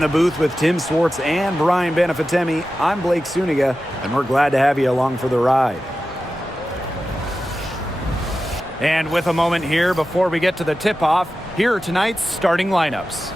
In the booth with Tim Swartz and Brian Benefatemi, I'm Blake Suniga, and we're glad to have you along for the ride. And with a moment here before we get to the tip-off, here are tonight's starting lineups.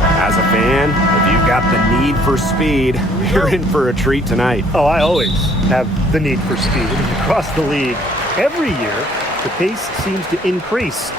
As a fan, if you've got the need for speed, you're in for a treat tonight. Oh, I always have the need for speed. Across the league, every year, the pace seems to increase.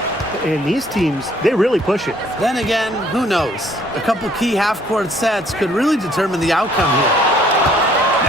And these teams, they really push it. Then again, who knows? A couple key half-court sets could really determine the outcome here.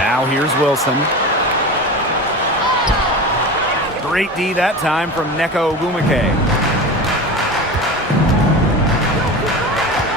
Now here's Wilson. Great D that time from Neko Ogwumike.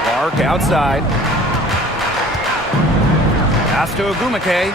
Clark outside. Pass to Ogwumike.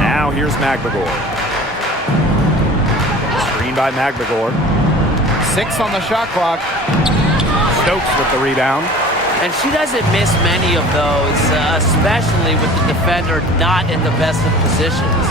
Now here's Magbagor. Screen by Magbagor. 6 on the shot clock. Stokes with the rebound. And she doesn't miss many of those, especially with the defender not in the best of positions.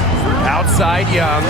Outside Young.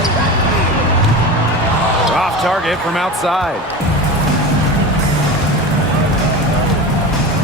Off target from outside.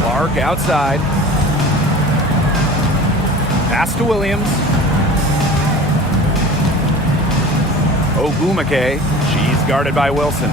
Clark outside. Pass to Williams. Ogwumike. She's guarded by Wilson.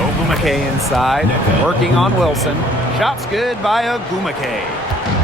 Ogwumike inside, working on Wilson. Shot's good by Ogwumike.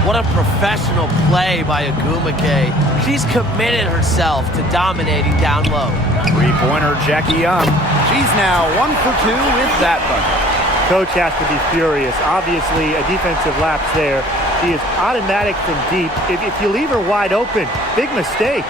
What a professional play by Ogwumike. She's committed herself to dominating down low. Three-pointer Jackie Young. She's now 1 for 2 with that bucket. Coach has to be furious. Obviously, a defensive lapse there. She is automatic from deep. If you leave her wide open, big mistake.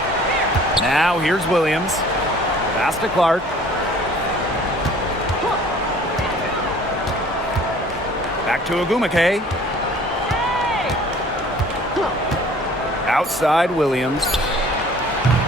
Now here's Williams. Pass to Clark. Back to Ogwumike. Outside Williams.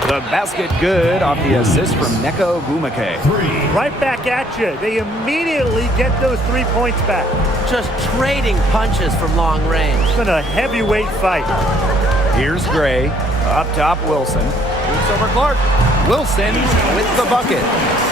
The basket good off the assist from Neko Ogwumike. Right back at you. They immediately get those 3 points back. Just trading punches from long range. It's been a heavyweight fight. Here's Gray. Up top Wilson. Shoots over Clark. Wilson with the bucket.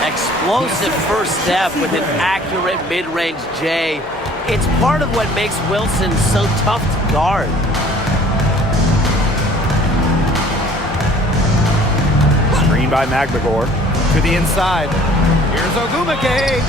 Explosive first step with an accurate mid-range J. It's part of what makes Wilson so tough to guard. Screen by Magbagor. To the inside. Here's Ogwumike.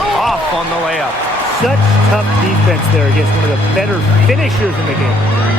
Off on the layup. Such tough defense there against one of the better finishers in the game.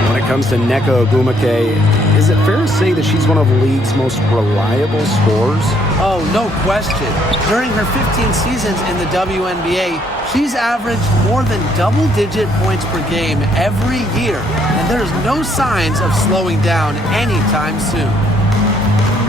When it comes to Neko Ogwumike, is it fair to say that she's one of the league's most reliable scorers? Oh, no question. During her 15 seasons in the WNBA, she's averaged more than double-digit points per game every year, and there's no signs of slowing down anytime soon.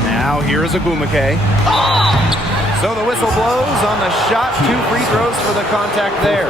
Now here's Ogwumike. So the whistle blows on the shot. 2 free throws for the contact there.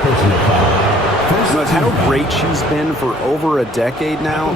With how great she's been for over a decade now,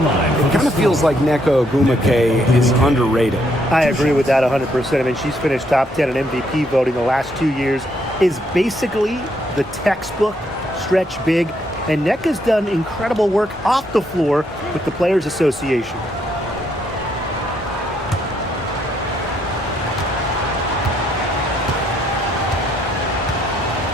it kind of feels like Neko Ogwumike is underrated. I agree with that 100%. I mean, she's finished top 10 in MVP voting the last 2 years, is basically the textbook stretch big, and Neka's done incredible work off the floor with the Players Association.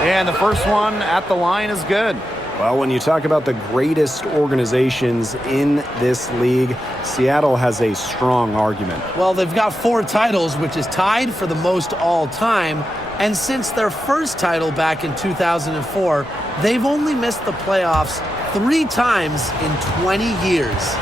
And the first one at the line is good. Well, when you talk about the greatest organizations in this league, Seattle has a strong argument. Well, they've got 4 titles, which is tied for the most all time. And since their first title back in 2004, they've only missed the playoffs 3 times in 20 years.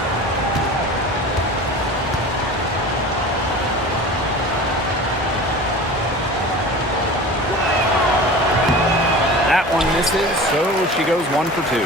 Misses, so she goes 1 for 2.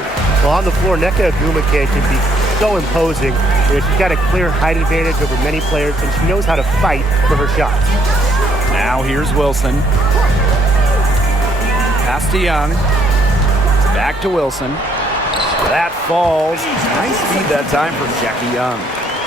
Well, on the floor, Neko Ogwumike can be so imposing. She's got a clear height advantage over many players, and she knows how to fight for her shots. Now here's Wilson. Pass to Young. Back to Wilson. That falls. Nice feed that time from Jackie Young.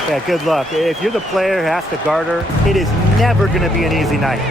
Yeah, good luck. If you're the player who has to guard her, it is never going to be an easy night.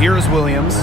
here's Williams.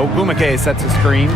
Ogumake sets a screen.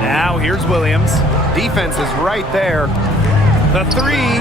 Now here's Williams. Defense is right there. The three.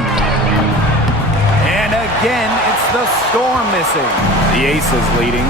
And again, it's the Storm missing. The Aces leading.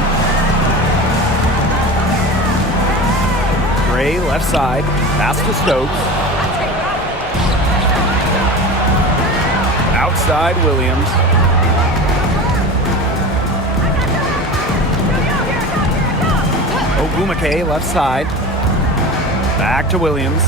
Gray left side. Pass to Stokes. Outside Williams. Ogumake left side. Back to Williams.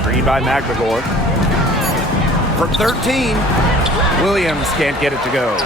Screen by Magdagor. From 13, Williams can't get it to go.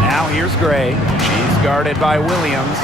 Now here's Gray. She's guarded by Williams.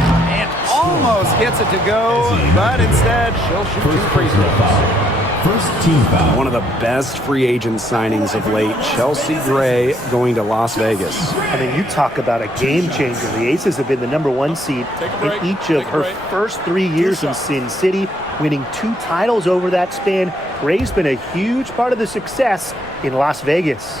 And almost gets it to go, but instead she'll shoot 2 free throws. First team foul. One of the best free agent signings of late, Chelsea Gray going to Las Vegas. I mean, you talk about a game changer. The Aces have been the #1 seed in each of her first 3 years in Sin City, winning 2 titles over that span. Gray's been a huge part of the success in Las Vegas.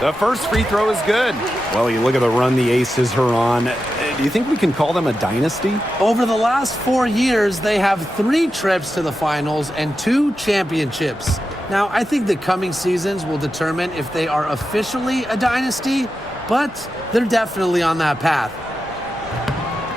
The first free throw is good. Well, you look at the run the Aces are on. Do you think we can call them a dynasty? Over the last 4 years, they have 3 trips to the finals and 2 championships. Now, I think the coming seasons will determine if they are officially a dynasty, but they're definitely on that path.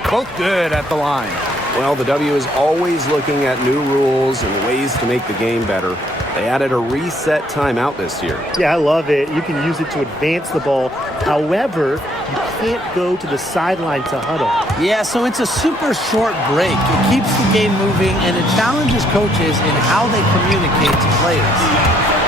Both good at the line. Well, the W is always looking at new rules and ways to make the game better. They added a reset timeout this year. Yeah, I love it. You can use it to advance the ball. However, you can't go to the sideline to huddle. Yeah, so it's a super short break. It keeps the game moving, and it challenges coaches in how they communicate to players.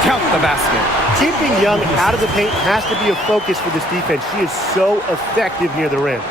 Count the basket. Keeping Young out of the paint has to be a focus for this defense. She is so effective near the rim.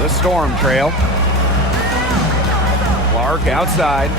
The Storm trail. Clark outside.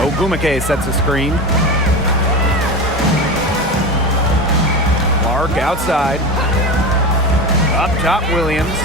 Ogumake sets a screen. Clark outside. Up top, Williams.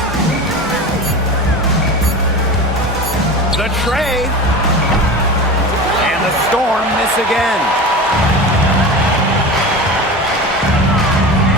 The tray. And the Storm miss again.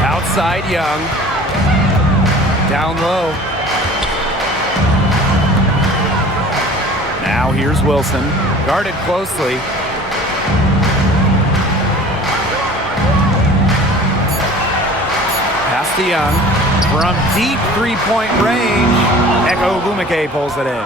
Outside, Young. Down low. Now here's Wilson. Guarded closely. Pass to Young. From deep three-point range, Eko Ogumake pulls it in.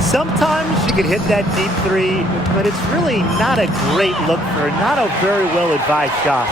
Sometimes she can hit that deep three, but it's really not a great look for her. Not a very well-advised shot.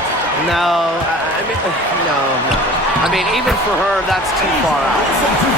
No. I mean, even for her, that's too far out.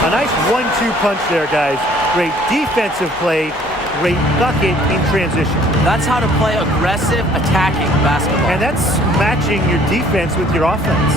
A nice 1-2 punch there, guys. Great defensive play. Great bucket in transition. That's how to play aggressive, attacking basketball. And that's matching your defense with your offense.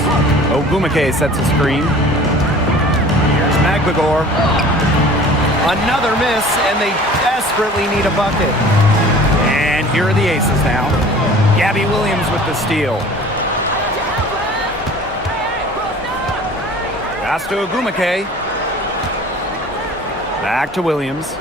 Ogumake sets a screen. Here's Magdagor. Another miss, and they desperately need a bucket. And here are the Aces now. Gabby Williams with the steal. Pass to Ogumake. Back to Williams.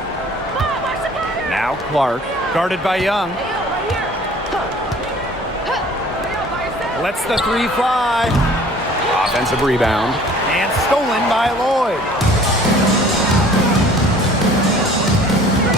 Now Clark, guarded by Young. Lets the three fly. Offensive rebound. And stolen by Lloyd.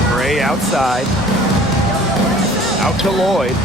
Gray outside. Out to Lloyd.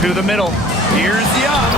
To the middle. Here's Young.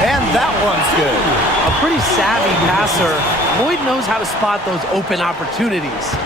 And that one's good. A pretty savvy passer. Lloyd knows how to spot those open opportunities.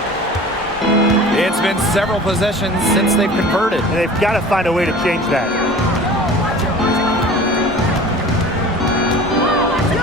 It's been several possessions since they've converted. And they've got to find a way to change that.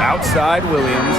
Outside Williams.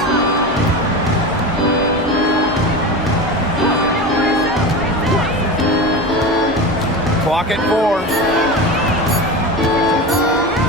Clock at 4.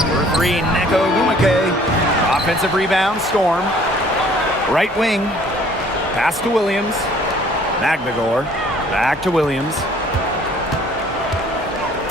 For 3, Neko Ogumake. Offensive rebound, Storm. Right wing. Pass to Williams. Magdagor. Back to Williams.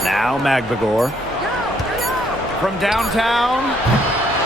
Now Magdagor. From downtown.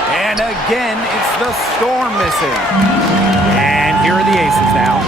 And again, it's the Storm missing. And here are the Aces now.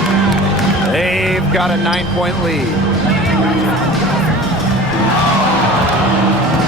They've got a 9-point lead.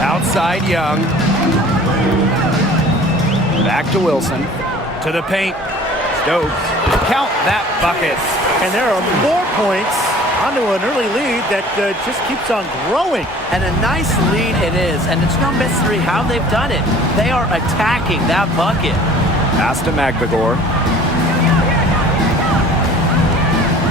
Outside Young. Back to Wilson. To the paint. Stokes. Count that bucket. And there are more points onto an early lead that just keeps on growing. And a nice lead it is, and it's no mystery how they've done it. They are attacking that bucket. Pass to Magbagor.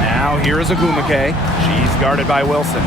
Now here is Agumake. She's guarded by Wilson.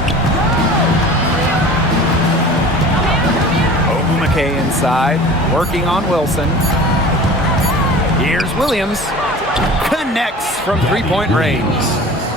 Agumake inside, working on Wilson. Here's Williams. Connects from three-point range.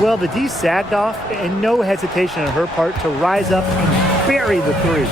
Well, the D sagged off, and no hesitation on her part to rise up and bury the three.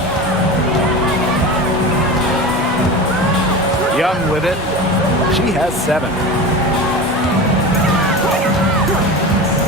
Young with it. She has 7.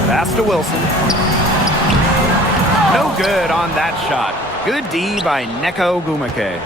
Pass to Wilson. No good on that shot. Good D by Neko Agumake.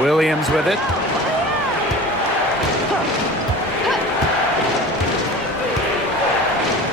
Williams with it.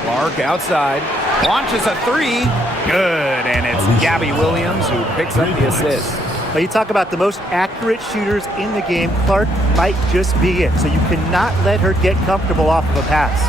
Clark outside. Launches a 3. Good, and it's Gabby Williams who picks up the assist. But you talk about the most accurate shooters in the game, Clark might just be it. So you cannot let her get comfortable off of a pass.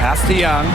Pass to Young.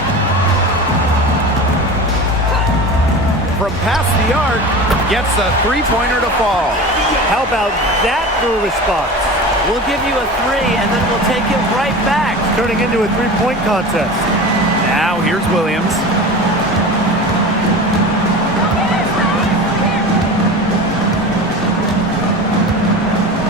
From past the arc, gets a three-pointer to fall. How about that for a response? We'll give you a 3, and then we'll take it right back. Turning into a three-point contest. Now here's Williams.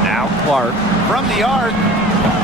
Now Clark from the arc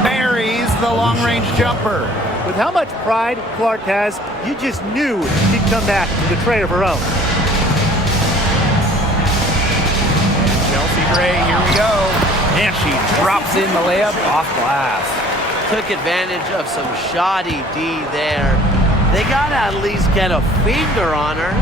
buries the long-range jumper. With how much pride Clark has, you just knew she'd come back with a tray of her own. Chelsea Gray, here we go. And she drops in the layup off glass. Took advantage of some shoddy D there. They got to at least get a finger on her.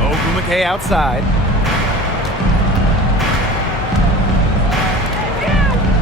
Agumake outside.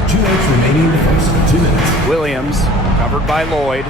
2 minutes remaining in the first. 2 minutes. Williams, covered by Lloyd.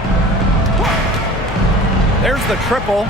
There's the triple.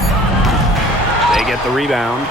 They get the rebound.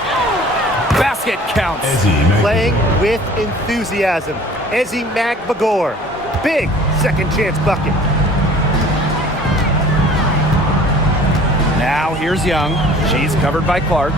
Basket counts. Playing with enthusiasm. Ezi Magbagor. Big second chance bucket. Now here's Young. She's covered by Clark.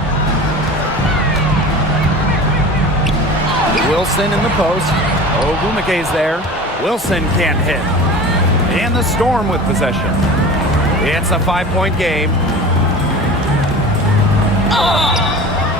Wilson in the post. Agumake's there. Wilson can't hit. And the Storm with possession. It's a 5-point game.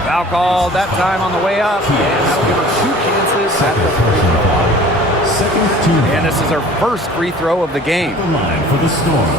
Foul called that time on the way up. And that'll give her 2 chances at the free throw line. Second to And this is her first free throw of the game. the line for the Storm.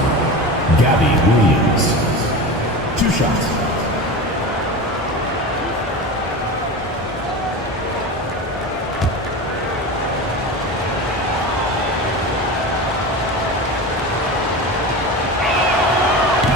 Gabby Williams. 2 shots.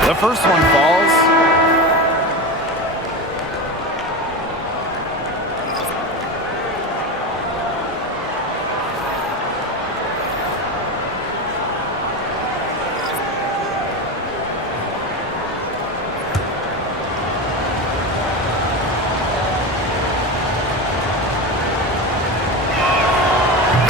The first one falls.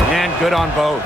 And good on both.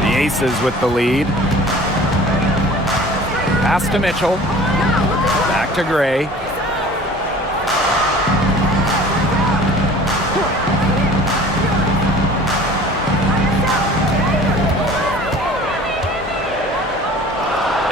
The Aces with the lead. Pass to Mitchell. Back to Gray.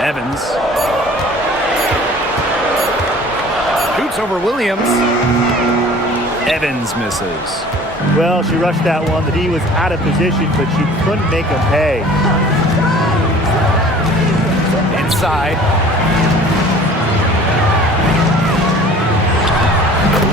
Evans. Shoots over Williams. Evans misses. Well, she rushed that one. The D was out of position, but she couldn't make him pay. Inside.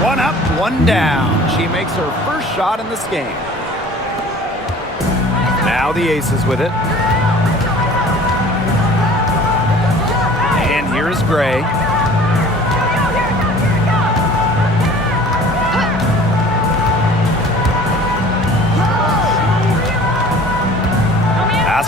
One up, one down. She makes her first shot in this game. Now the Aces with it. And here's Gray.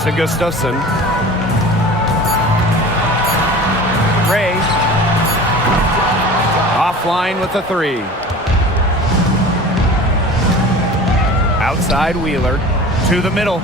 to Gustafson. Ray. Offline with the three. Outside Wheeler. To the middle.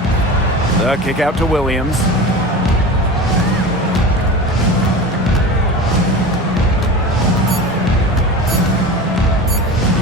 The kick out to Williams.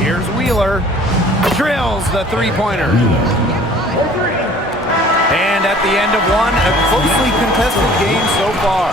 Here's Wheeler. Drills the three-pointer. And at the end of one, a closely contested game so far.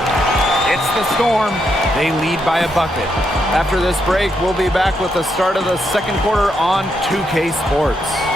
It's the Storm. They lead by a bucket. After this break, we'll be back with the start of the second quarter on 2K Sports.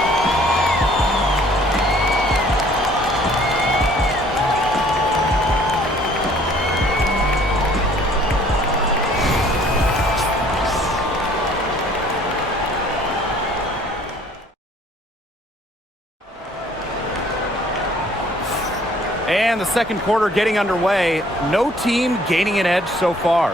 And the second quarter getting underway. No team gaining an edge so far.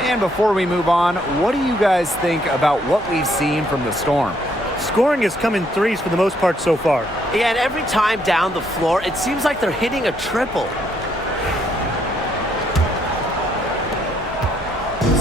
And before we move on, what do you guys think about what we've seen from the Storm? Scoring has come in threes for the most part so far. Yeah, and every time down the floor, it seems like they're hitting a triple.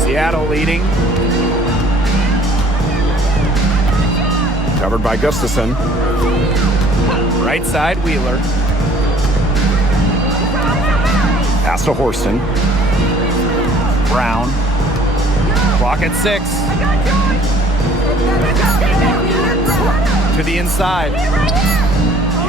Seattle leading. Covered by Gustafson. Right side, Wheeler. Pass to Horston. Brown. Clock at 6. To the inside.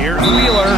Here's Wheeler.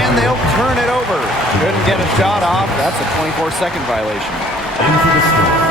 And they'll turn it over. Couldn't get a shot off. That's a 24-second violation. In for the Storm,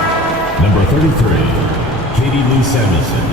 number 33, Katie Lou Samuelson.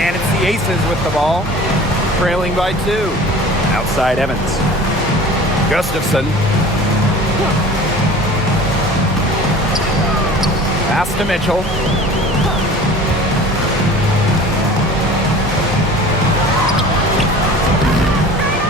And it's the Aces with the ball. Trailing by 2. Outside Evans. Gustafson. Pass to Mitchell.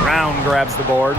Brown grabs the board.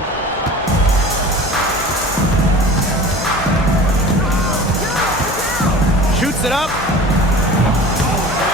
Shoots it up.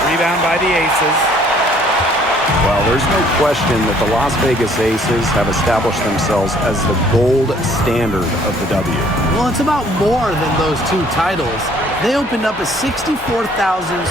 Rebound by the Aces. Well, there's no question that the Las Vegas Aces have established themselves as the gold standard of the W. Well, it's about more than those 2 titles. They opened up a 64,000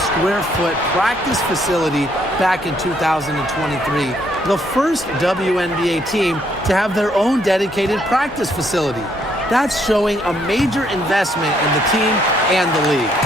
square foot practice facility back in 2023. The first WNBA team to have their own dedicated practice facility. That's showing a major investment in the team and the league.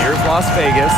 Here's Las Vegas.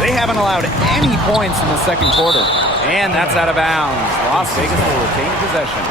They haven't allowed any points in the second quarter. And that's out of bounds. Las Vegas will retain possession.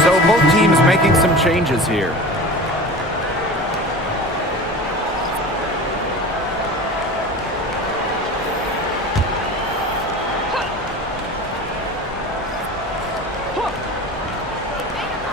So both teams making some changes here.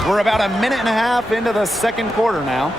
We're about a minute and a half into the second quarter now.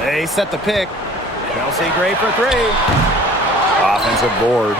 They set the pick. Chelsea Gray for 3. Offensive board.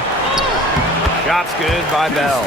Shots good by Bell.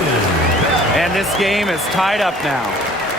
And this game is tied up now.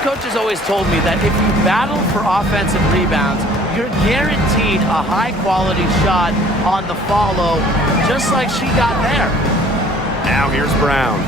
Coach has always told me that if you battle for offensive rebounds, you're guaranteed a high-quality shot on the follow, just like she got there. Now here's Brown.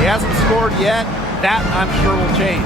He hasn't scored yet. That, I'm sure, will change.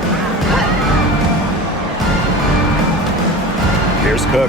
Here's Cook.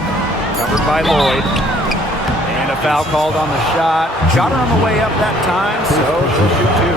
Covered by Lloyd. And a foul called on the shot. Shot her on the way up that time, so she'll shoot 2.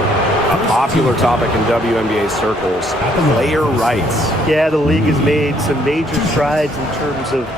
A popular topic in WNBA circles, player rights. Yeah, the league has made some major strides in terms of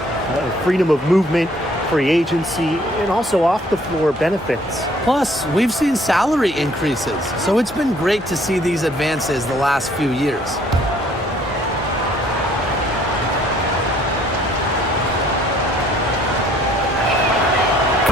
freedom of movement, free agency, and also off-the-floor benefits. Plus, we've seen salary increases, so it's been great to see these advances the last few years.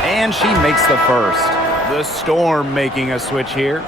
And she makes the first. The Storm making a switch here.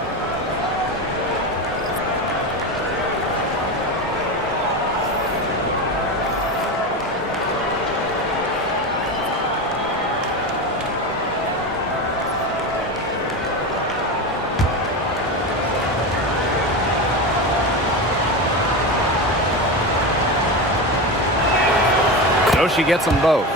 So she gets them both.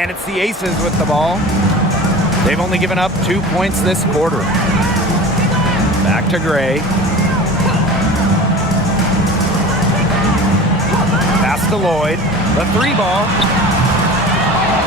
And it's the Aces with the ball. They've only given up 2 points this quarter. Back to Gray. Pass to Lloyd. The 3 ball.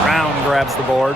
Brown grabs the board.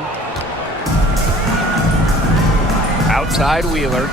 Outside Wheeler.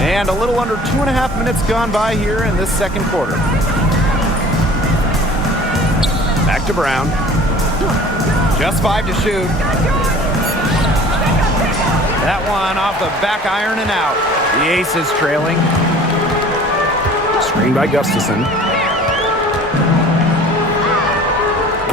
And a little under 2.5 minutes gone by here in this second quarter. Back to Brown. Just 5 to shoot. That one off the back iron and out. The Aces trailing. Screen by Gustafson.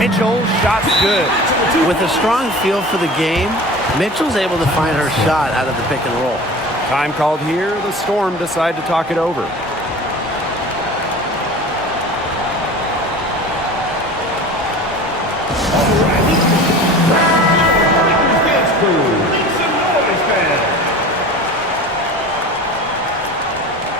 Mitchell, shot's good. With a strong feel for the game, Mitchell's able to find her shot out of the pick and roll. Time called here. The Storm decide to talk it over.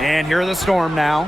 And here are the Storm now.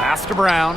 Pass to Brown.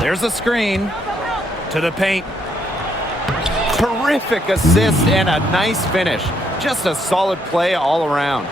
There's a screen to the paint. Terrific assist and a nice finish. Just a solid play all around.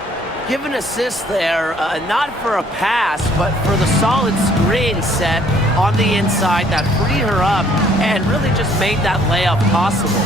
Give an assist there, not for a pass, but for the solid screen set on the inside that freed her up and really just made that layup possible.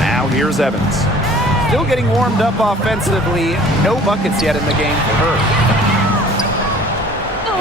Now here's Evans. Still getting warmed up offensively. No buckets yet in the game for her.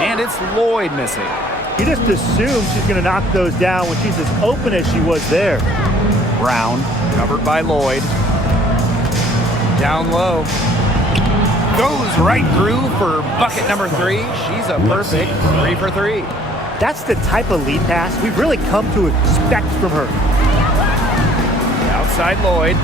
And it's Lloyd missing. You just assume she's going to knock those down when she's as open as she was there. Brown, covered by Lloyd. Down low. Goes right through for bucket number 3. She's a perfect 3 for 3. That's the type of lead pass we've really come to expect from her. Outside Lloyd.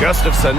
Gustafson.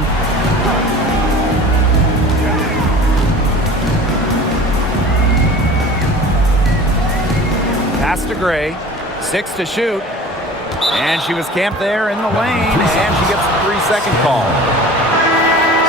Pass to Gray. 6 to shoot. And she was camped there in the lane, and she gets the 3-second call.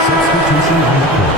Substitution on the court.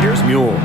Here's Mule.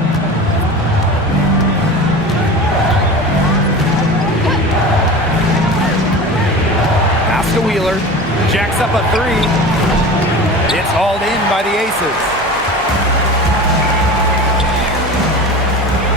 Pass to Wheeler. Jacks up a 3. It's hauled in by the Aces.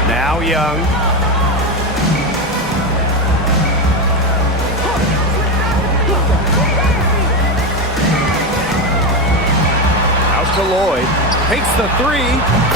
Now Young. Out to Lloyd. Takes the 3.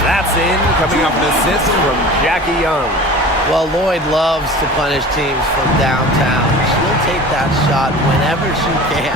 That's in. Coming off an assist from Jackie Young. Well, Lloyd loves to punish teams from downtown. She'll take that shot whenever she can.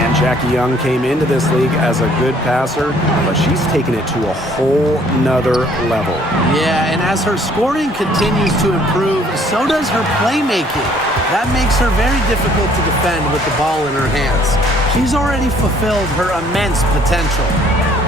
And Jackie Young came into this league as a good passer, but she's taken it to a whole nother level. Yeah, and as her scoring continues to improve, so does her playmaking. That makes her very difficult to defend with the ball in her hands. She's already fulfilled her immense potential.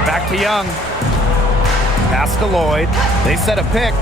Back to Young. Pass to Lloyd. They set a pick.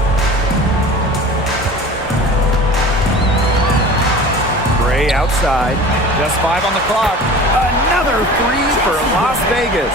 Gray outside. Just 5 on the clock. Another 3 for Las Vegas.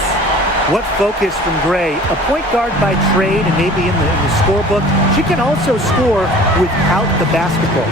What focus from Gray. A point guard by trade and maybe in the scorebook. She can also score without the basketball.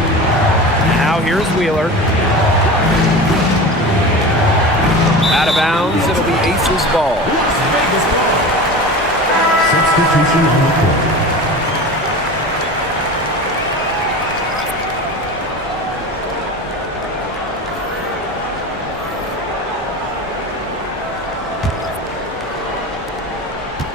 Now here's Wheeler. Out of bounds. It'll be Aces ball. Substitution on the court.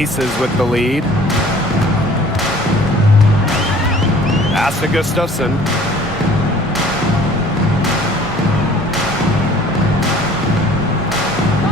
Aces with the lead. Pass to Gustafson.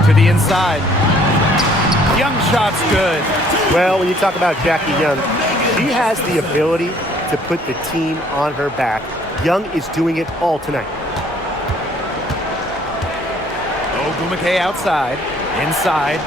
To the inside. Young shot's good. Well, when you talk about Jackie Young, she has the ability to put the team on her back. Young is doing it all tonight. Ogumake outside. Inside.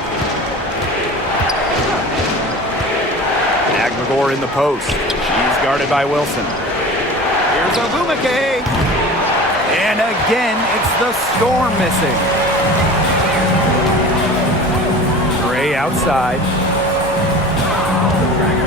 Magligore in the post. She's guarded by Wilson. Here's Ogumake. And again, it's the Storm missing. Gray outside.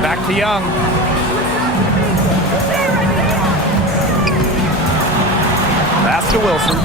Back to Young. Pass to Wilson.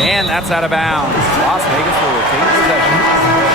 And that's out of bounds. Las Vegas will retain possession.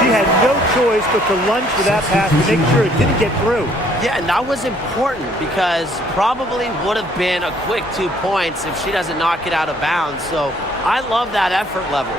She had no choice but to lunge for that pass to make sure it didn't get through. Yeah, and that was important because probably would have been a quick 2 points if she doesn't knock it out of bounds. So I love that effort level.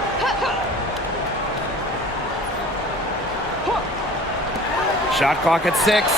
Shot clock at 6.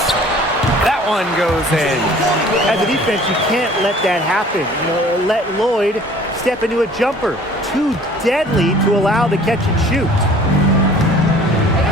That one goes in. As a defense, you can't let that happen. Let Lloyd step into a jumper. Too deadly to allow the catch and shoot.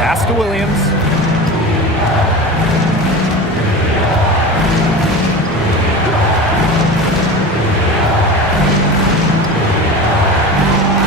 Pass to Williams.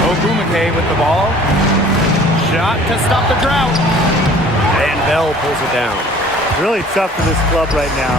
Ogumake with the ball. Shot to stop the drought. And Bell pulls it down. Really tough for this club right now,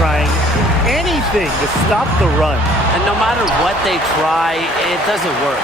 trying anything to stop the run. And no matter what they try, it doesn't work.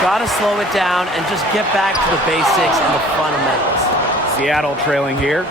Got to slow it down and just get back to the basics and the fundamentals. Seattle trailing here.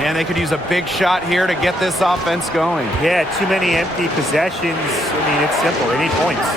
And they could use a big shot here to get this offense going. Yeah, too many empty possessions. I mean, it's simple. They need points.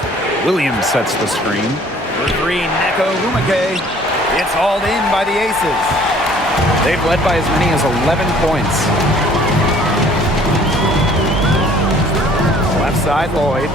Williams sets the screen. For three, Neko Ogumake. It's hauled in by the Aces. They've led by as many as 11 points. Left side, Lloyd.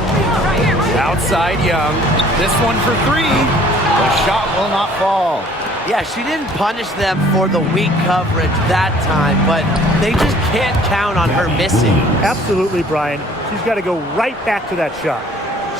Outside, Young. This one for three. The shot will not fall. Yeah, she didn't punish them for the weak coverage that time, but they just can't count on her missing. Absolutely, Brian. She's got to go right back to that shot.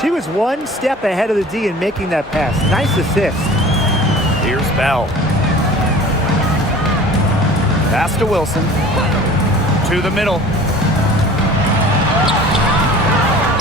She was one step ahead of the D in making that pass. Nice assist. Here's Bell. Pass to Wilson. To the middle.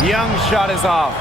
Young's shot is off.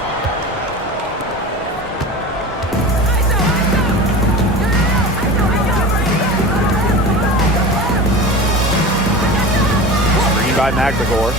Screen by Magligore.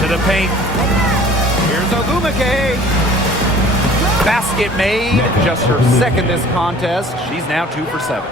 To the paint. Here's Ogumake. Basket made. Just her second this contest. She's now 2 for 7.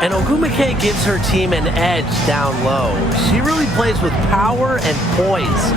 And Ogumake gives her team an edge down low. She really plays with power and poise.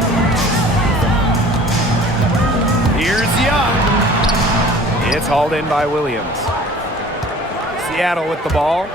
Here's Young. It's hauled in by Williams. Seattle with the ball.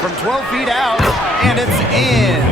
From 12 feet out, and it's in.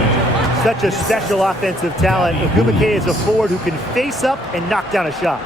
Such a special offensive talent. Ogumake is a forward who can face up and knock down a shot.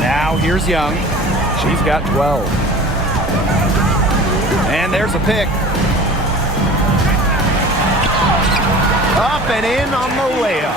Now here's Young. She's got 12. And there's a pick. Up and in on the layup.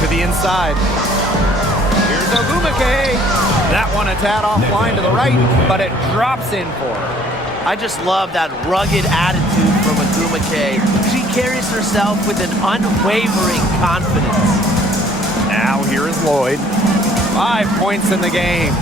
To the inside. Here's Ogumake. That one a tad offline to the right, but it drops in for her. I just love that rugged attitude from Ogumake. She carries herself with an unwavering confidence. Now here is Lloyd. 5 points in the game.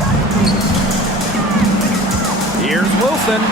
Here's Wilson.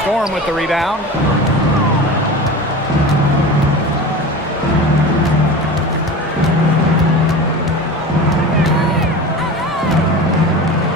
Storm with the rebound.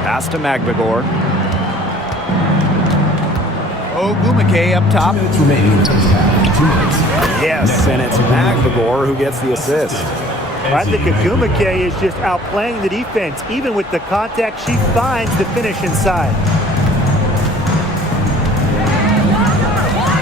Pass to Magligore. Ogumake up top. Yes, and it's Magligore who gets the assist. I think Ogumake is just outplaying the defense, even with the contact she finds to finish inside.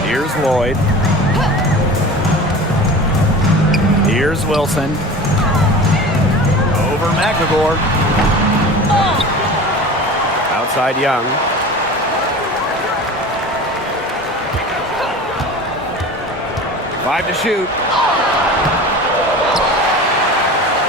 Here's Lloyd. Here's Wilson. Over Magligore. Outside Young. Five to shoot.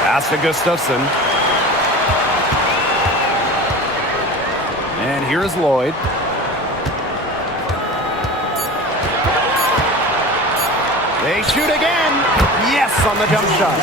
Pass to Gustafson. And here's Lloyd. They shoot again. Yes, on the jump shot.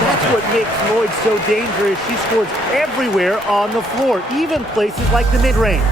That's what makes Lloyd so dangerous. She scores everywhere on the floor, even places like the mid-range.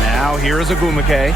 Now here's Agumake.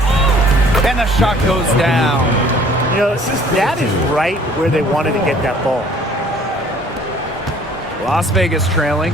And the shot goes down. You know, that is right where they wanted to get that ball. Las Vegas trailing.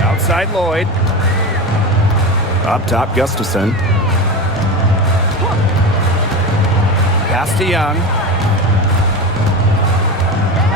Outside Lloyd. Up top, Gustafson. Pass to Young.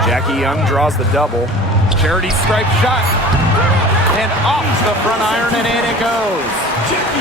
Jackie Young draws the double. Charity stripe shot. And off the front iron, and in it goes.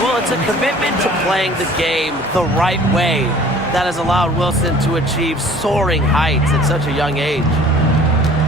Well, it's a commitment to playing the game the right way that has allowed Wilson to achieve soaring heights at such a young age.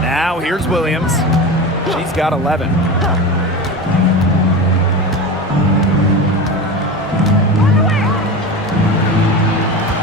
Now here's Williams. She's got 11.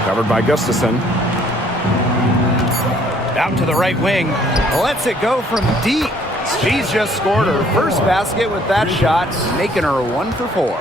Covered by Gustafson. Out to the right wing. Lets it go from deep. She's just scored her first basket with that shot, making her 1 for 4.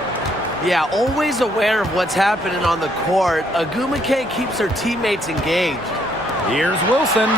Yeah, always aware of what's happening on the court, Agumake keeps her teammates engaged. Here's Wilson.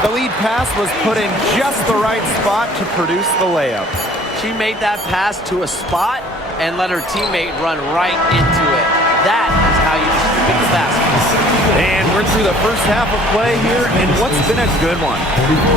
The lead pass was put in just the right spot to produce the layup. She made that pass to a spot and let her teammate run right into it. That is how you distribute the basket. And we're through the first half of play here, and what's been a good one.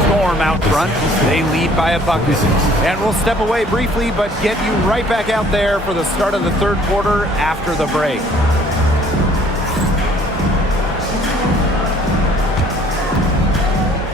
Storm out front. They lead by a bucket. And we'll step away briefly, but get you right back out there for the start of the third quarter after the break.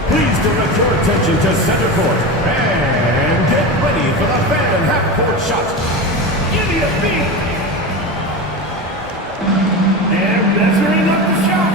Please direct your attention to center court and get ready for the Phantom half-court shot. Give me a beat. And measuring up the shot.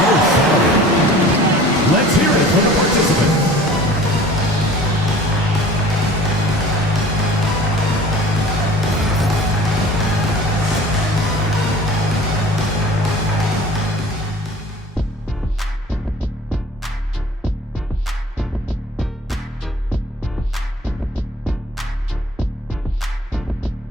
So sorry. Let's hear it from the participant.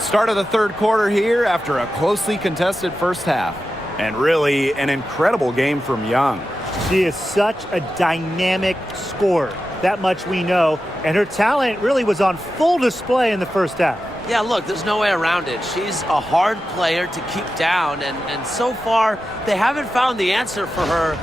Start of the third quarter here after a closely contested first half. And really an incredible game from Young. She is such a dynamic scorer. That much we know. And her talent really was on full display in the first half. Yeah, look, there's no way around it. She's a hard player to keep down, and so far, they haven't found the answer for her,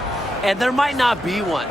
and there might not be one.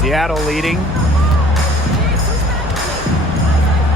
Seattle leading.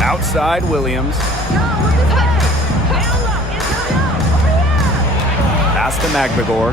Outside Williams. Pass to McBagor.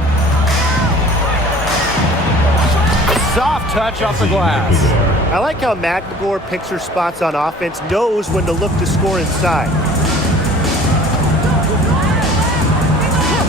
Soft touch off the glass. I like how McBagor picks her spots on offense, knows when to look to score inside.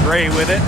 Gray with it.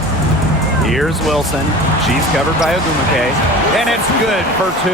Here's Wilson. She's covered by Agumake. And it's good for 2.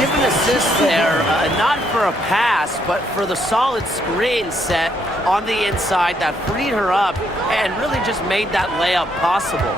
Give an assist there, not for a pass, but for the solid screen set on the inside that freed her up and really just made that layup possible.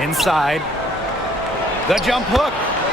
Inside. The jump hook.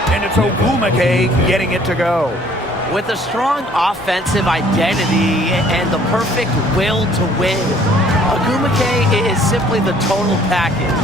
And it's Agumake getting it to go. With a strong offensive identity and the perfect will to win, Agumake is simply the total package.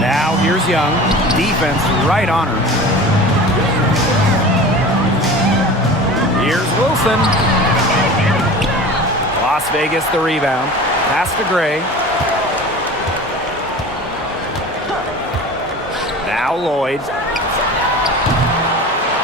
Now here's Young. Defense right on her. Here's Wilson. Las Vegas the rebound. Pass to Gray. Now Lloyd.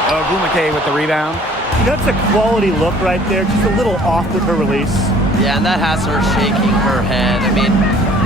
Ogumake with the rebound. That's a quality look right there. Just a little off with her release. Yeah, and that has her shaking her head. I mean,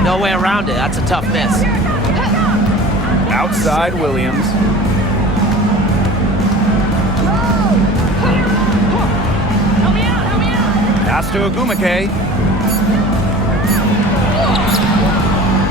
no way around it. That's a tough miss. Outside Williams. Pass to Ogumake.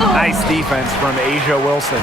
Nice defense from Asia Wilson.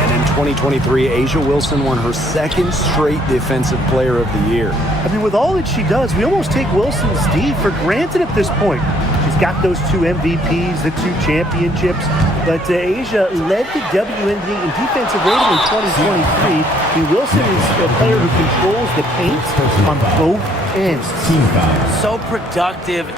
And in 2023, Asia Wilson won her second straight Defensive Player of the Year. I mean, with all that she does, we almost take Wilson's D for granted at this point. She's got those 2 MVPs, the 2 championships, but Asia led the WNBA in defensive rating in 2023. And Wilson is a player who controls the paint on both ends. Team foul. So productive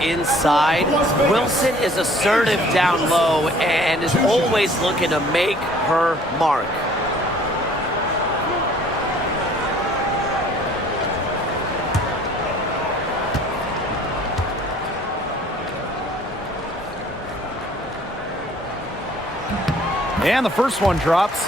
inside. Wilson is assertive down low and is always looking to make her mark. And the first one drops.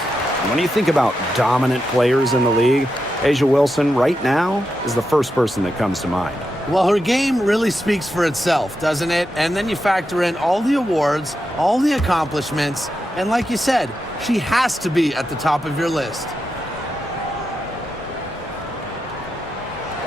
When you think about dominant players in the league, Asia Wilson right now is the first person that comes to mind. Well, her game really speaks for itself, doesn't it? And then you factor in all the awards, all the accomplishments, and like you said, she has to be at the top of your list.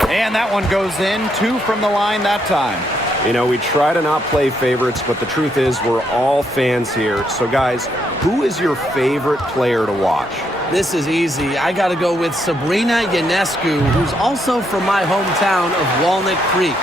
And that one goes in. 2 from the line that time. You know, we try to not play favorites, but the truth is we're all fans here. So, guys, who is your favorite player to watch? This is easy. I got to go with Sabrina Ionescu, who's also from my hometown of Walnut Creek.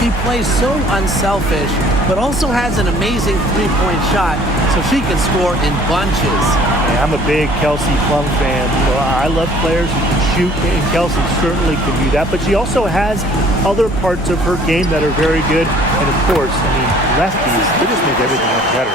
She plays so unselfish, but also has an amazing three-point shot, so she can score in bunches. Yeah, I'm a big Kelsey Plum fan. So I love players who can shoot, and Kelsey certainly can do that. But she also has other parts of her game that are very good. And of course, I mean, lefties, they just make everything look better.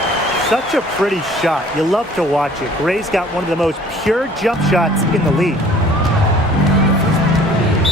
Such a pretty shot. You love to watch it. Gray's got one of the most pure jump shots in the league.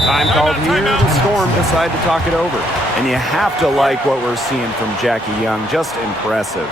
Time called here. The Storm decide to talk it over. And you have to like what we're seeing from Jackie Young. Just impressive.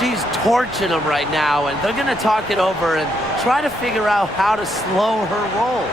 She's torching them right now, and they're going to talk it over and try to figure out how to slow her roll.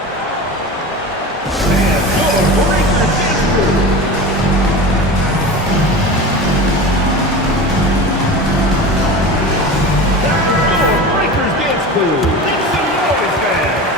Breakers Dance Crew. Make some noise, fans.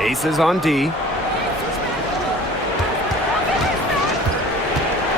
Aces on D.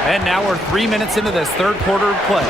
And now we're 3 minutes into this third quarter of play.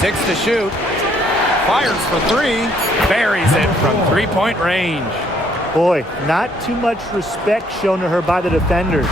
6 to shoot. Fires for 3. Buries it from three-point range. Boy, not too much respect shown to her by the defenders.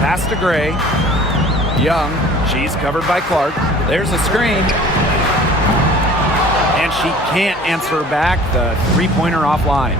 Pass to Gray. Young. She's covered by Clark. There's a screen. And she can't answer back the three-pointer offline.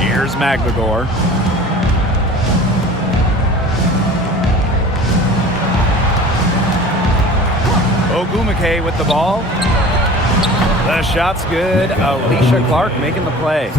Here's Maglagore. Ogumake with the ball. The shot's good. Alicia Clark making the play.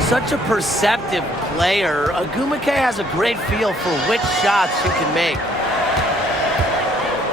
Such a perceptive player. Ogumake has a great feel for which shots she can make.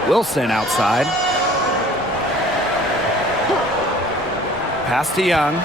Wilson outside. Pass to Young.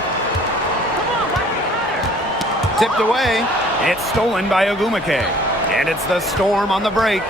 Tipped away. It's stolen by Ogumake. And it's the Storm on the break.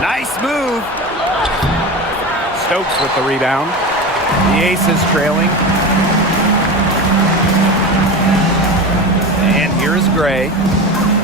Nice move. Stokes with the rebound. The Aces trailing. And here's Gray.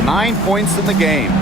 9 points in the game.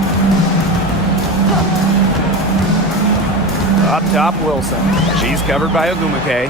Up top, Wilson. She's covered by Ogumake.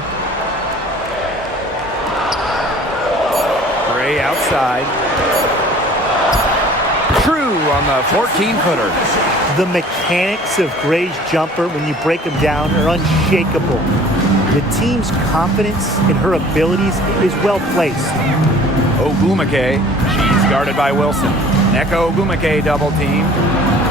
Gray outside. True on the 14-footer. The mechanics of Gray's jumper, when you break them down, are unshakable. The team's confidence in her abilities is well placed. Ogumake. She's guarded by Wilson. Neko Ogumake double team.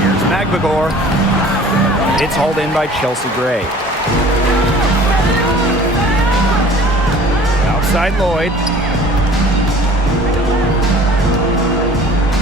Here's Magbagor. It's hauled in by Chelsea Gray. Outside Lloyd.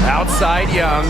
Outside Young.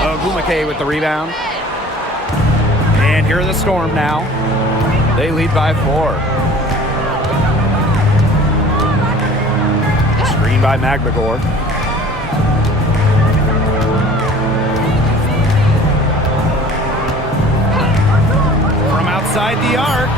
Ogumake with the rebound. And here are the Storm now. They lead by 4. Screen by Magbagor. From outside the arc.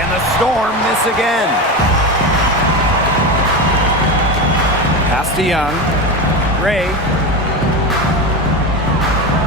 And the Storm miss again. Pass to Young. Gray.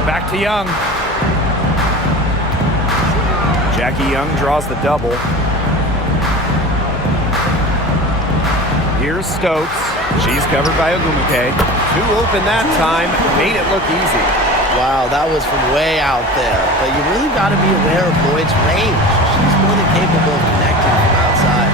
Back to Young. Jackie Young draws the double. Here's Stokes. She's covered by Ogumake. Too open that time. Made it look easy. Wow, that was from way out there. But you really got to be aware of Lloyd's range. She's more than capable of connecting from outside.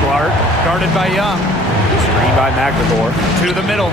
Clark guarded by Young. Screen by Magbagor. To the middle.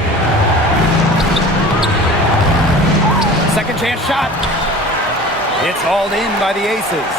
Second chance shot. It's hauled in by the Aces.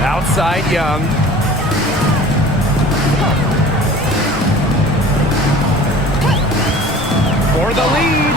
Outside Young. For the lead.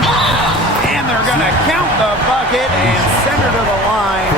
And they're going to count the bucket and send her to the line.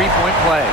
3-point play.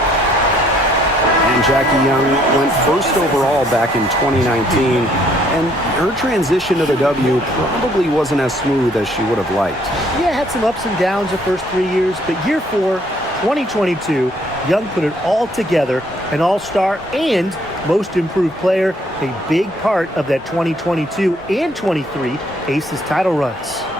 And Jackie Young went first overall back in 2019, and her transition to the W probably wasn't as smooth as she would have liked. Yeah, had some ups and downs the first 3 years, but year 4, 2022, Young put it all together, an all-star and most improved player, a big part of that 2022 and 23 Aces title runs.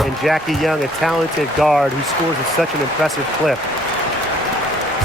And Jackie Young, a talented guard who scores at such an impressive clip.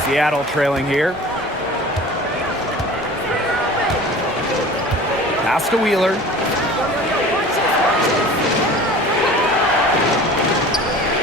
Seattle trailing here. Pass to Wheeler.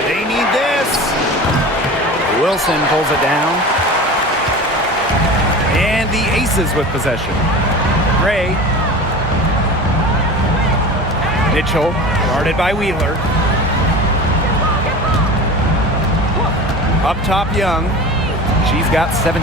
They need this. Wilson pulls it down. And the Aces with possession. Gray. Mitchell, guarded by Wheeler. Up top, Young. She's got 17.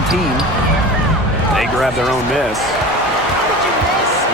They grab their own miss.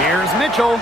Here's Mitchell.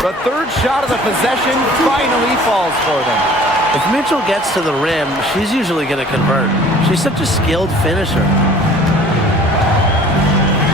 The third shot of the possession finally falls for them. If Mitchell gets to the rim, she's usually going to convert. She's such a skilled finisher.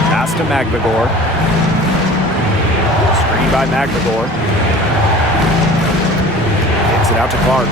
Pass to Magbagor. Screen by Magbagor. Kicks it out to Clark.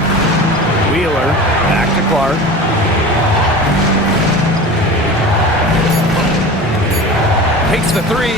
Wheeler, back to Clark. Takes the three.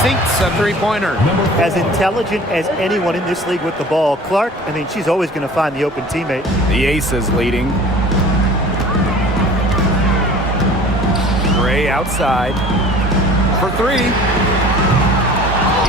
Sinks a three-pointer. As intelligent as anyone in this league with the ball, Clark, I mean, she's always going to find the open teammate. The Aces leading. Gray outside. For three.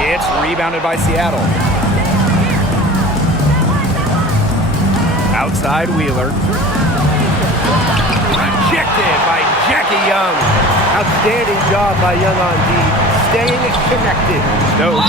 It's rebounded by Seattle. Outside Wheeler. Rejected by Jackie Young. Outstanding job by Young on D, staying connected. Stokes.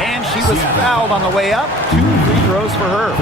And she was fouled on the way up. 2 free throws for her.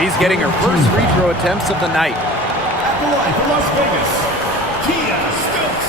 She's getting her first free throw attempts of the night. At the line for Las Vegas, Kia Stokes.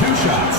2 shots.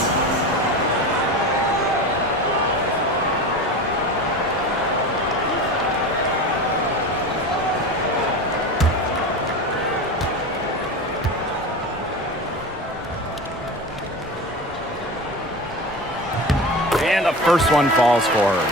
And the first one falls for her.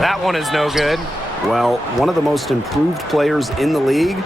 That one is no good. Well, one of the most improved players in the league,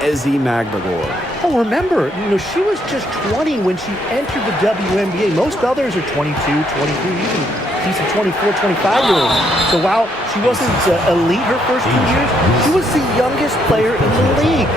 Ezi Magbagor. Oh, remember, she was just 20 when she entered the WNBA. Most others are 22, 23, even decent 24, 25-year-olds. So while she wasn't elite her first 2 years, she was the youngest player in the league.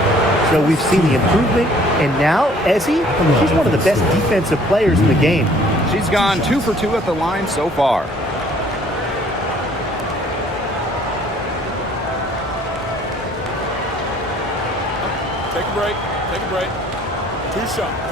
So we've seen the improvement, and now Ezzy, she's one of the best defensive players in the game. She's gone 2 for 2 at the line so far. Take a break. Take a break. 2 shots.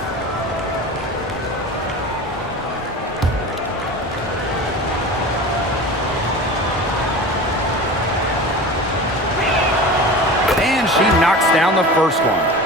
And she knocks down the first one.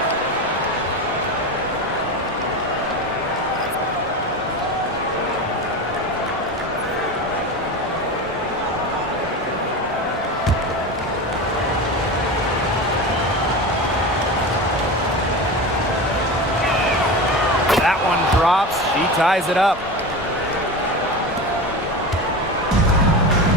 She ties it up.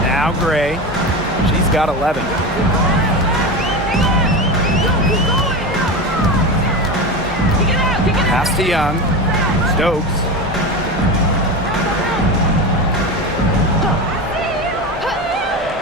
Now Gray. She's got 11. Pass to Young. Stokes.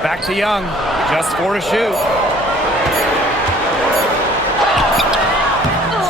Back to Young. Just 4 to shoot.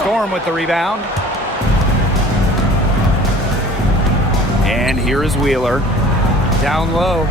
Storm with the rebound. And here is Wheeler. Down low.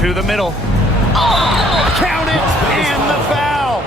To the middle. Count it! And the foul!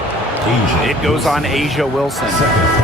It goes on Asia Wilson.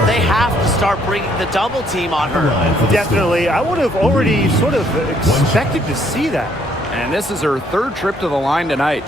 They have to start bringing the double team on her. Definitely. I would have already sort of expected to see that. And this is her 3rd trip to the line tonight.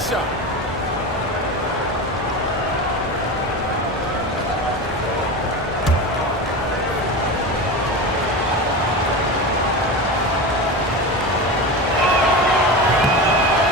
Shot.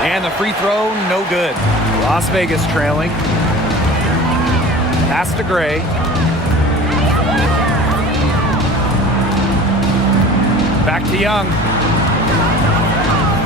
And the free throw, no good. Las Vegas trailing. Pass to Gray. Back to Young.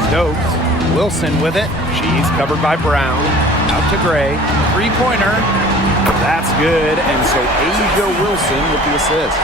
Stokes. Wilson with it. She's covered by Brown. Out to Gray. 3-pointer. That's good. And so Asia Wilson with the assist.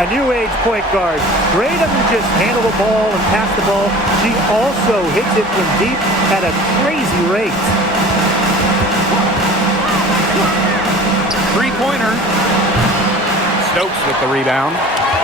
A new age point guard. Gray doesn't just handle the ball and pass the ball. She also hits it from deep at a crazy rate. 3-pointer. Stokes with the rebound.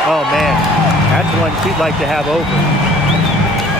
Oh, man. That's one she'd like to have over.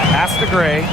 Pass to Gray.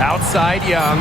Outside Young.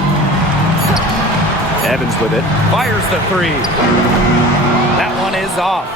Evans with it. Fires the 3. That one is off.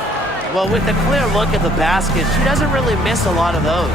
Well, with a clear look at the basket, she doesn't really miss a lot of those.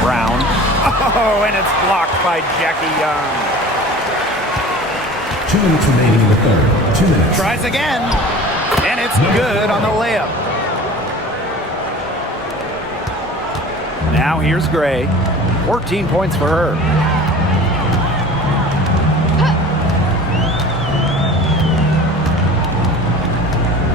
Brown. Oh, and it's blocked by Jackie Young. 2 minutes remaining in the 3rd. 2 minutes. Tries again. And it's good on the layup. Now here's Gray. 14 points for her.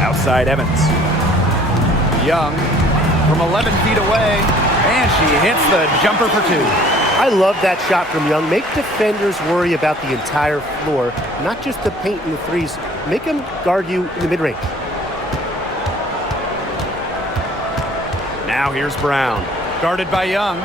Outside Evans. Young from 11 feet away, and she hits the jumper for 2. I love that shot from Young. Make defenders worry about the entire floor, not just the paint and the threes. Make them guard you in the mid-range. Now here's Brown, guarded by Young.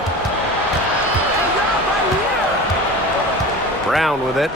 Brown with it.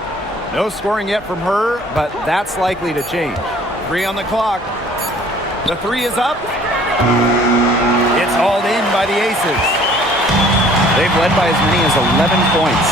No scoring yet from her, but that's likely to change. 3 on the clock. The 3 is up. It's hauled in by the Aces. They've led by as many as 11 points.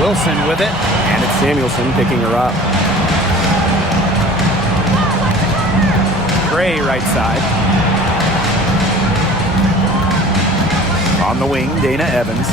Wilson with it, and it's Samuelson picking her up. Gray right side. On the wing, Dana Evans.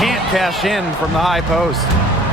Can't cash in from the high post.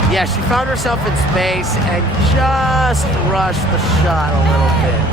Yeah, she found herself in space and just rushed the shot a little bit.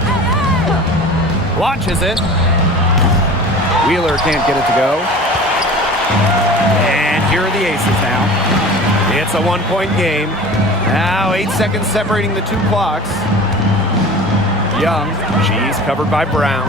Launches it. Wheeler can't get it to go. And here are the Aces now. It's a one-point game. Now 8 seconds separating the two clocks. Young, she's covered by Brown.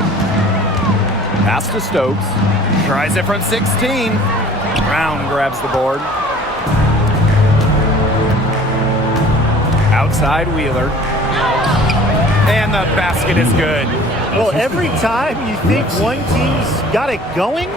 Pass to Stokes. Tries it from 16. Brown grabs the board. Outside Wheeler. And the basket is good. Well, every time you think one team's got it going,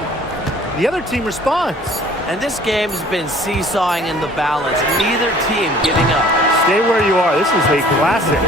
the other team responds. And this game's been seesawing in the balance. Neither team giving up. Stay where you are. This is a classic.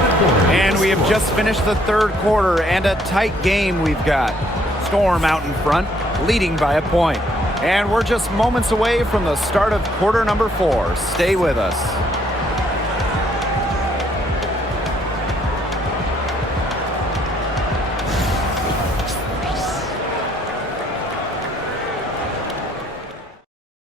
And we have just finished the third quarter, and a tight game we've got. Storm out in front, leading by a point. And we're just moments away from the start of quarter number 4. Stay with us.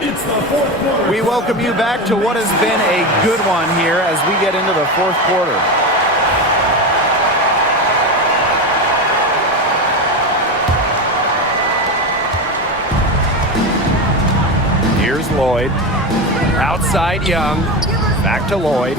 It's the fourth quarter. We welcome you back to what has been a good one here as we get into the fourth quarter. Here's Lloyd. Outside Young. Back to Lloyd.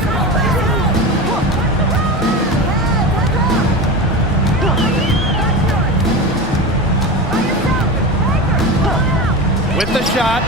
With the shot.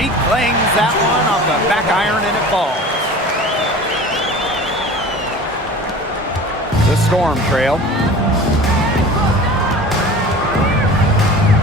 He clangs that one off the back iron and it falls. The Storm trail.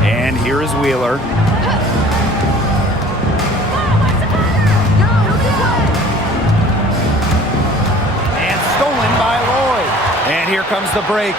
And here is Wheeler. And stolen by Lloyd. And here comes the break.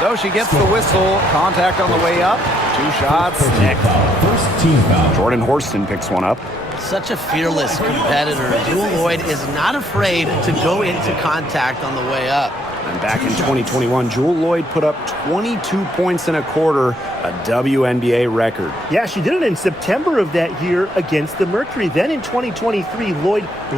So she gets the whistle. Contact on the way up. 2 shots. First team foul. Jordan Horston picks one up. Such a fearless competitor. Jewel Lloyd is not afraid to go into contact on the way up. And back in 2021, Jewel Lloyd put up 22 points in a quarter, a WNBA record. Yeah, she did it in September of that year against the Mercury. Then in 2023, Lloyd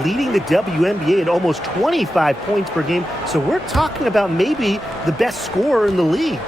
leading the WNBA at almost 25 points per game. So we're talking about maybe the best scorer in the league.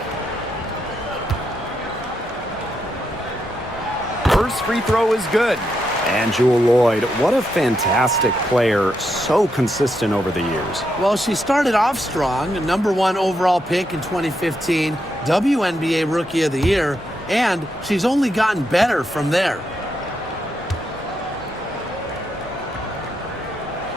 First free throw is good. And Jewel Lloyd, what a fantastic player, so consistent over the years. Well, she started off strong, #1 overall pick in 2015, WNBA Rookie of the Year, and she's only gotten better from there.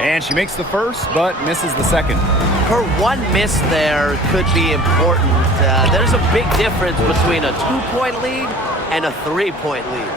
And she makes the first, but misses the second. Her one miss there could be important. There's a big difference between a 2-point lead and a 3-point lead.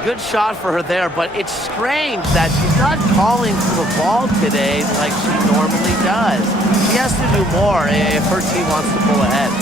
Good shot for her there, but it's strange that she's not calling for the ball today like she normally does. She has to do more if her team wants to pull ahead.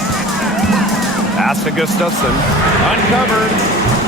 Pass to Gustafson. Uncovered.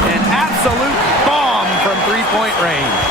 An absolute bomb from 3-point range.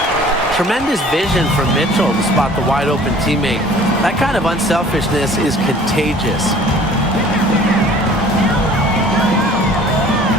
Tremendous vision from Mitchell to spot the wide open teammate. That kind of unselfishness is contagious.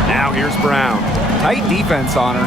Now here's Brown. Tight defense on her.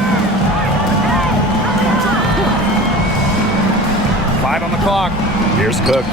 5 on the clock. Here's Cook.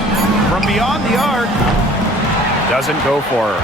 From beyond the arc. Doesn't go for her.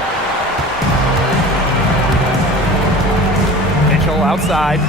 Mitchell outside.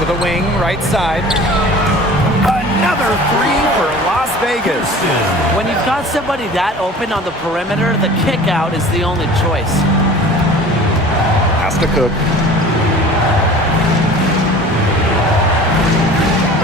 To the wing, right side. Another 3 for Las Vegas. When you've got somebody that open on the perimeter, the kick out is the only choice. Pass to Cook.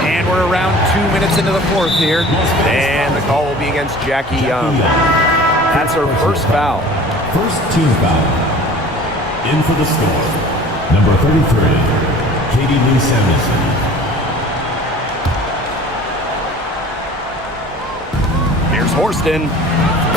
And we're around 2 minutes into the fourth here. And the call will be against Jackie Young. That's her first foul. First team foul. In for the Storm. Number 33. Katie Lee Sanderson. Here's Horston.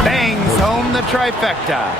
Bangs home the trifecta.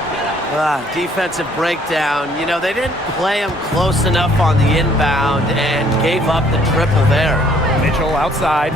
Defensive breakdown. You know, they didn't play him close enough on the inbound and gave up the triple there. Mitchell outside.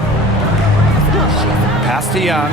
Pass to Young.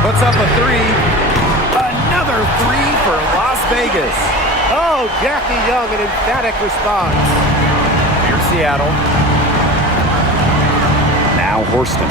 Puts up a 3. Another three for Las Vegas. Oh, Jackie Young, an emphatic response. Here's Seattle. Now Horston.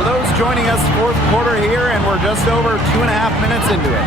For those joining us, fourth quarter here, and we're just over 2.5 minutes into it.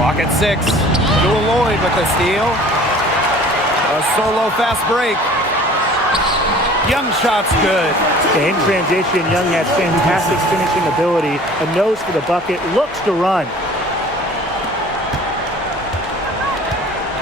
Clock at 6. Jewel Lloyd with the steal. A solo fast break. Young shot's good. In transition, Young has fantastic finishing ability. A nose for the bucket, looks to run.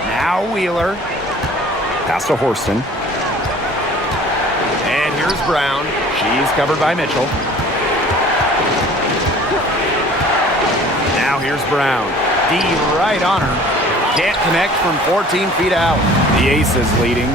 Now Wheeler. Pass to Horston. And here's Brown. She's covered by Mitchell. Now here's Brown. D right on her. Can't connect from 14 feet out. The Aces leading.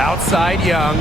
Outside Young.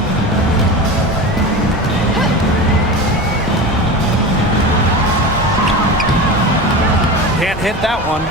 Can't hit that one.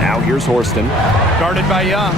Now here's Horston. Guarded by Young.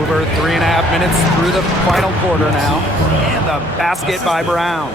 Over 3.5 minutes through the final quarter now. And the basket by Brown.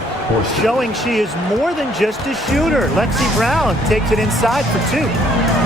Showing she is more than just a shooter. Lexi Brown takes it inside for 2.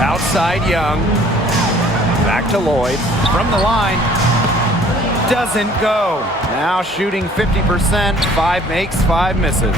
Outside Young. Back to Lloyd. From the line. Doesn't go. Now shooting 50%. 5 makes, 5 misses.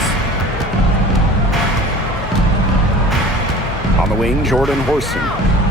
On the wing, Jordan Horston.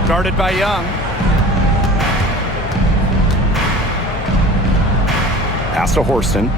Guarded by Young. Pass to Horston.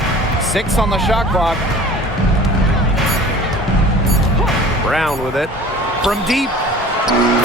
6 on the shot clock. Brown with it. From deep.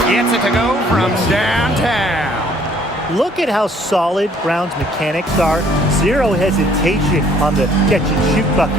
Gets it to go from downtown. Look at how solid Brown's mechanics are. Zero hesitation on the catch-and-shoot bucket.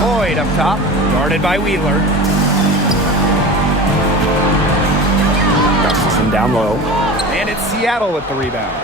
Lloyd up top. Guarded by Wheeler. Gustafson down low. And it's Seattle with the rebound.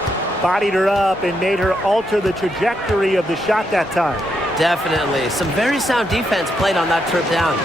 Bodied her up and made her alter the trajectory of the shot that time. Definitely. Some very sound defense played on that trip down.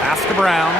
Pass to Brown.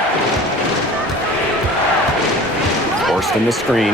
Horston the screen.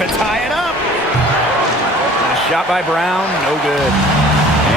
To tie it up. A shot by Brown, no good.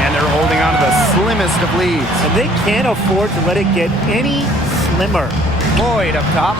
And they're holding on to the slimmest of leads. And they can't afford to let it get any slimmer. Lloyd up top.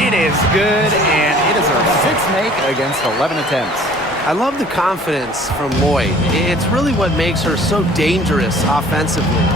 It is good, and it is her 6th make against 11 attempts. I love the confidence from Lloyd. It's really what makes her so dangerous offensively.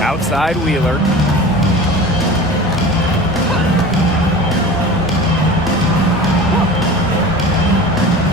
Outside Wheeler.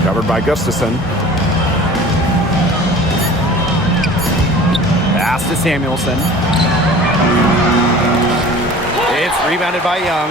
Covered by Gustafson. Pass to Samuelson. It's rebounded by Young.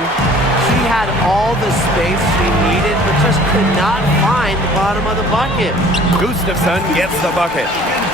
She had all the space she needed, but just could not find the bottom of the bucket. Gustafson gets the bucket.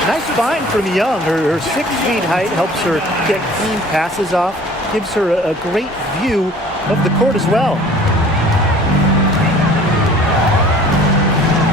Nice find from Young. Her 6 feet height helps her get clean passes off, gives her a great view of the court as well.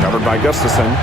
Covered by Gustafson.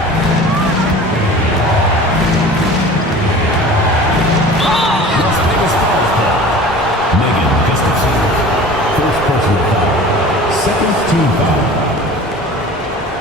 Team foul.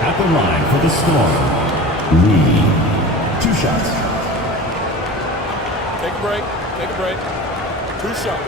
At the line for the Storm, Lee. 2 shots. Take a break. Take a break. 2 shots.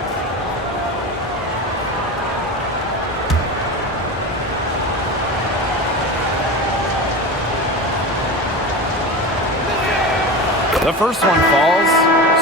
The first one falls,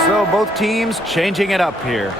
so both teams changing it up here.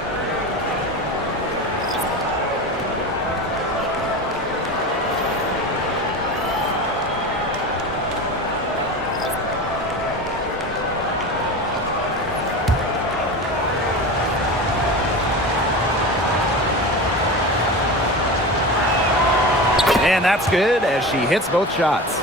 And that's good as she hits both shots.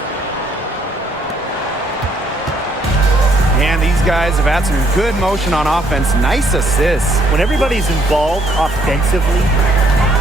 And these guys have had some good motion on offense. Nice assists. When everybody's involved offensively,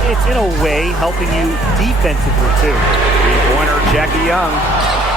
it's in a way helping you defensively too. Three-pointer, Jackie Young.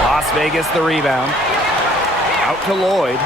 Las Vegas the rebound. Out to Lloyd.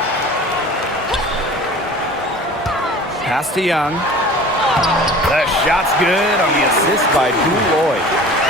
Pass to Young. The shot's good on the assist by Drew Lloyd.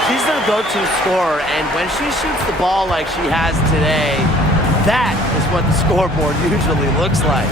She's their go-to scorer, and when she shoots the ball like she has today, that is what the scoreboard usually looks like.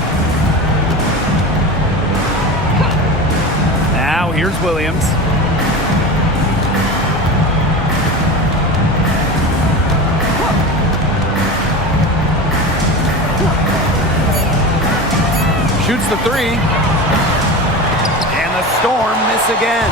Now here's Williams. Shoots the three. And the Storm miss again.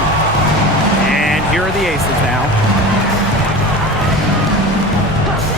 And here are the Aces now.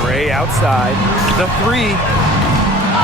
Gray outside. The three.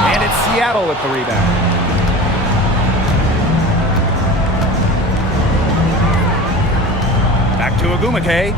And it's Seattle with the rebound. Back to Ogumake.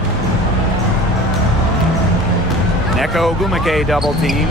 Neko Ogumake double team.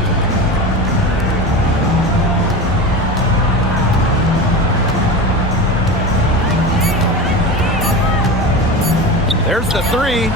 There's the three.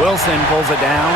Wilson pulls it down.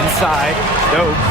Inside, Stokes.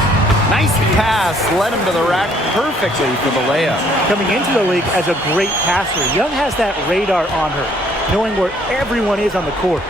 Nice pass, led him to the rack perfectly for the layup. Coming into the league as a great passer, Young has that radar on her, knowing where everyone is on the court.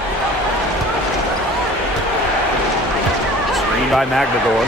Screen by Magdagor.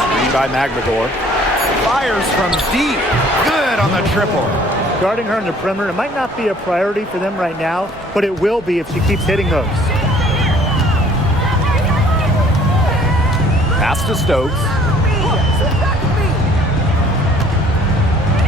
Screen by Magdagor. Fires from deep. Good on the triple. Guarding her in the perimeter, it might not be a priority for them right now, but it will be if she keeps hitting those. Pass to Stokes.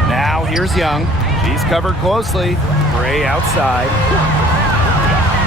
Now here's Young. She's covered closely. Gray outside.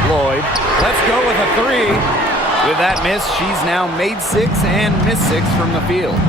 Lloyd. Let's go with a three. With that miss, she's now made 6 and missed 6 from the field.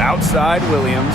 Outside Williams.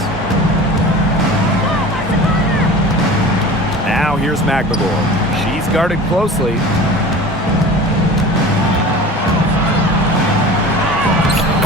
Now here's Magdagor. She's guarded closely.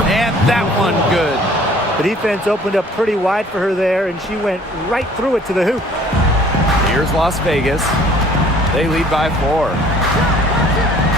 And that one good. The defense opened up pretty wide for her there, and she went right through it to the hoop. Here's Las Vegas. They lead by 4.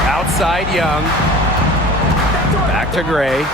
Outside Young. Back to Gray.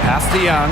Pass to Young.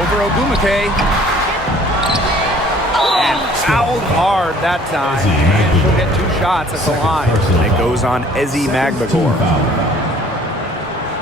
Over Ogumake. And fouled hard that time. And she'll get 2 shots at the line. And it goes on Ezzy Magdagor.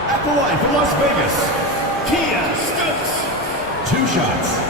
At the line for Las Vegas, Kia Stokes. 2 shots.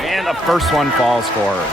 And the first one falls for her.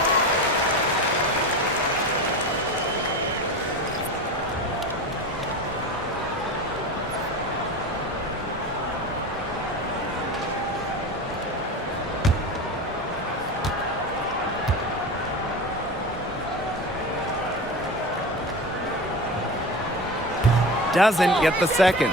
Doesn't get the second.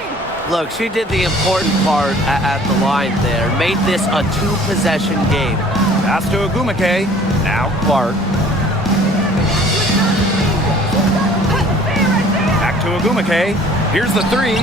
Look, she did the important part at the line there. Made this a 2-possession game. Pass to Ogumake. Now Clark. Back to Ogumake. Here's the three.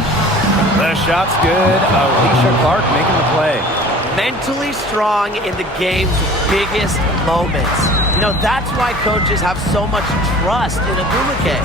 The shot's good. Alicia Clark making the play. Mentally strong in the game's biggest moments. You know, that's why coaches have so much trust in Ogumake.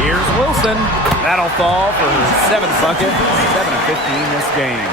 Here's Wilson. That'll fall for his 7th bucket. 7 of 15 this game.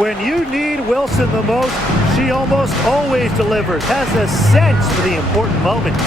When you need Wilson the most, she almost always delivers, has a sense for the important moments.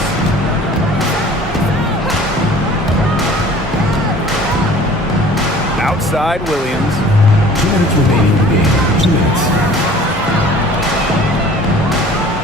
Outside Williams. 2 minutes remaining in the game. 2 minutes.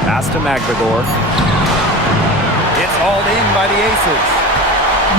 Pass to Magdagor. It's hauled in by the Aces.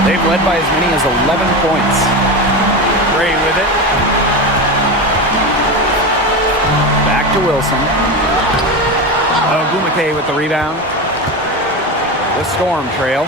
They've led by as many as 11 points. Gray with it. Back to Wilson. Ogumake with the rebound. The Storm trail.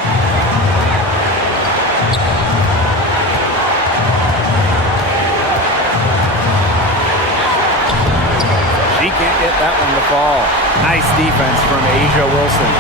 She can't get that one to fall. Nice defense from Asia Wilson.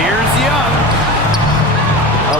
Here's Young.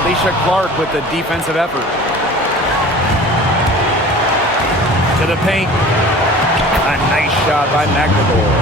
Alicia Clark with the defensive effort. To the paint. A nice shot by McLemore.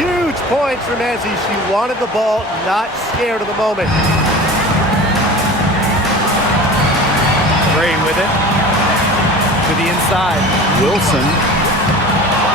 Huge points from Ezzy. She wanted the ball, not scared of the moment. Gray with it. To the inside. Wilson.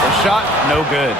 The shot, no good.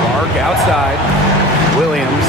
Clark outside. Williams.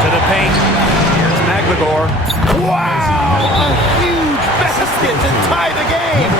To the paint. Here's McLemore. Wow! A huge basket to tie the game.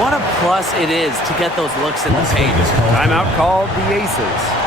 What a plus it is to get those looks in the paint. Timeout called the Aces.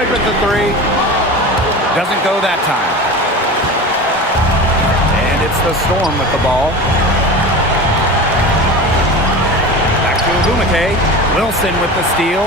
With the three. Doesn't go that time. And it's the Storm with the ball. Back to Agumake. Wilson with the steal.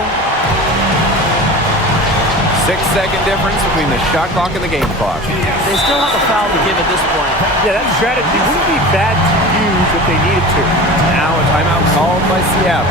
6-second difference between the shot clock and the game clock. They still have a foul to give at this point. Yeah, that strategy wouldn't be bad to use if they needed to. Now a timeout called by Seattle.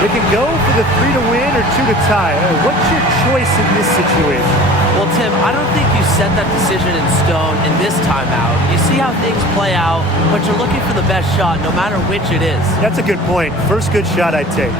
They can go for the 3 to win or 2 to tie. What's your choice in this situation? Well, Tim, I don't think you set that decision in stone in this timeout. You see how things play out, but you're looking for the best shot no matter which it is. That's a good point. First good shot I'd take.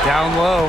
Down low.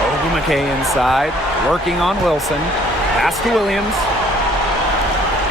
Ogumake inside, working on Wilson. Pass to Williams.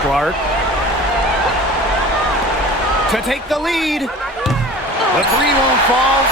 Clark. To take the lead. The three won't fall.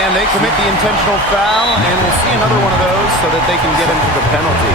And they commit the intentional foul, and we'll see another one of those so that they can get into the penalty.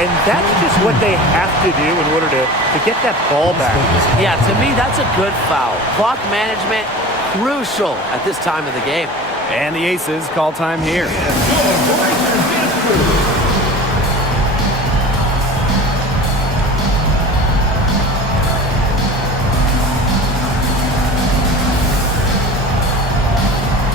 And that's just what they have to do in order to get that ball back. Yeah, to me, that's a good foul. Clock management, crucial at this time of the game. And the Aces call time here.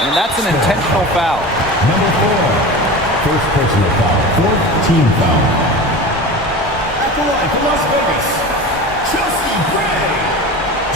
And that's an intentional foul. Number 4. First personal foul. Fourth team foul. At the line for Las Vegas, Chelsea Gray.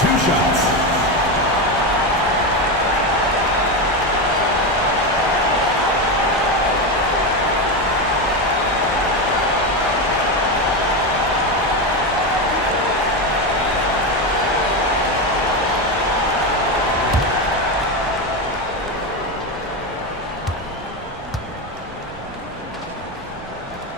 2 shots.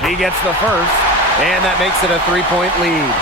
He gets the first, and that makes it a 3-point lead.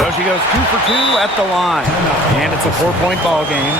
So she goes 2 for 2 at the line, and it's a 4-point ball game.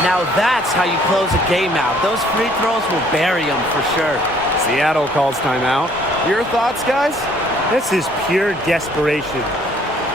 Now that's how you close a game out. Those free throws will bury them for sure. Seattle calls timeout. Your thoughts, guys? This is pure desperation.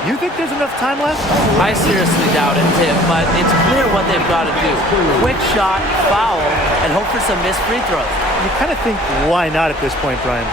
You think there's enough time left? I seriously doubt it, Tim, but it's clear what they've got to do. Quick shot, foul, and hope for some missed free throws. You kind of think, why not at this point, Brian?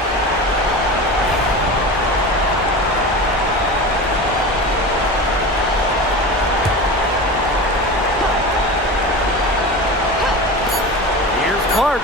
Here's Clark.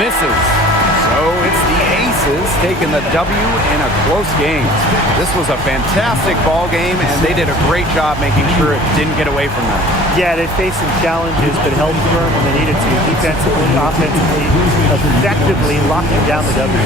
Misses. So it's the Aces taking the W in a close game. This was a fantastic ball game, and they did a great job making sure it didn't get away from them. Yeah, they faced some challenges, but held firm when they needed to. Defensively, offensively, effectively locking down the W.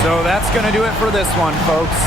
So that's going to do it for this one, folks.